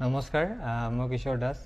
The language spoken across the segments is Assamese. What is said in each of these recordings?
নমস্কাৰ, মই কিশোৰ দাস।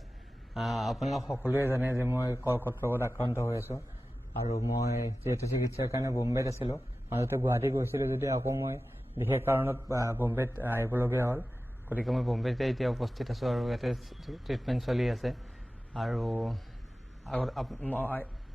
আপোনালোক সকলোৱে জানে যে মই কৰ্কট ৰোগত আক্ৰান্ত হৈ আছোঁ আৰু মই যিহেতু চিকিৎসাৰ কাৰণে বোম্বেত আছিলোঁ, মাজতে গুৱাহাটী গৈছিলোঁ যদি আকৌ মই বিশেষ কাৰণত বোম্বেত আহিবলগীয়া হ'ল। গতিকে মই বোম্বেতে এতিয়া উপস্থিত আছোঁ আৰু ইয়াতে ট্ৰিটমেণ্ট চলি আছে। আৰু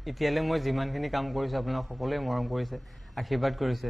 এতিয়ালৈ মই যিমানখিনি কাম কৰিছোঁ আপোনালোক সকলোৱে মৰম কৰিছে, আশীৰ্বাদ কৰিছে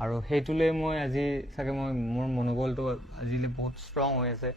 আৰু সেইটোলৈ মই আজি চাগে মোৰ মনোবলটো আজিলৈ বহুত ষ্ট্ৰং হৈ আছে।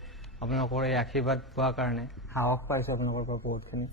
আপোনালোকৰ এই আশীৰ্বাদ পোৱাৰ কাৰণে সাহস পাইছোঁ আপোনালোকৰ পৰা বহুতখিনি।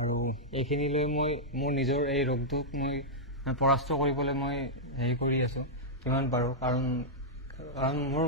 আৰু এইখিনিলৈ মই মোৰ নিজৰ এই ৰোগটোক মই পৰাস্ত কৰিবলৈ মই হেৰি কৰি আছোঁ যিমান পাৰোঁ, কাৰণ মোৰ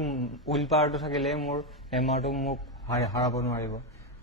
উইল পাৱাৰটো থাকিলে মোৰ বেমাৰটো মোক হাৰাব নোৱাৰিব।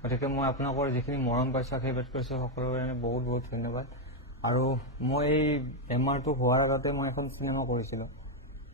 গতিকে মই আপোনালোকৰ যিখিনি মৰম পাইছোঁ, আশীৰ্বাদ কৰিছোঁ, সকলোৰে কাৰণে বহুত বহুত ধন্যবাদ। আৰু মই এই বেমাৰটো হোৱাৰ আগতে মই এখন চিনেমা কৰিছিলোঁ,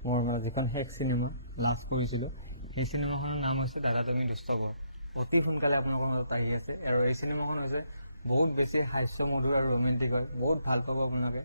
মোৰ মানে যিখন শেষ চিনেমা লাষ্ট কৰিছিলোঁ, সেই চিনেমাখনৰ নাম হৈছে দাদা তুমি দুষ্ট বৰ। অতি সোনকালে আপোনালোকৰ মাজত আহি আছে আৰু এই চিনেমাখন হৈছে বহুত বেছি হাস্যমধুৰ আৰু ৰোমেণ্টিক হয়। বহুত ভাল পাব আপোনালোকে,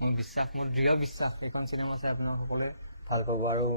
মোৰ দৃঢ় বিশ্বাস এইখন চিনেমা চাই আপোনালোকে সকলোৱে ভাল পাব আৰু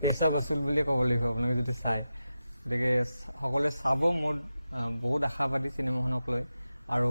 পেচা বাচুল বুলিয়ে ক'ব লাগিব আপোনালোকে যদি চায়। গতিকে সকলোৱে চাব, মোৰ বহুত আশাবাদী চিনেমাখনক লৈ। আৰু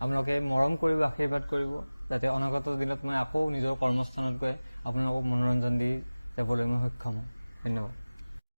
আপোনালোকে মৰম কৰিব, আশীৰ্বাদ কৰিব, যাতে অনাগত দিনত মই আকৌ নিজৰ কৰ্মস্থানত গৈ আপোনালোকক মনোৰঞ্জন দি যাবলৈ মই সক্ষম হওঁ। ধন্যবাদ।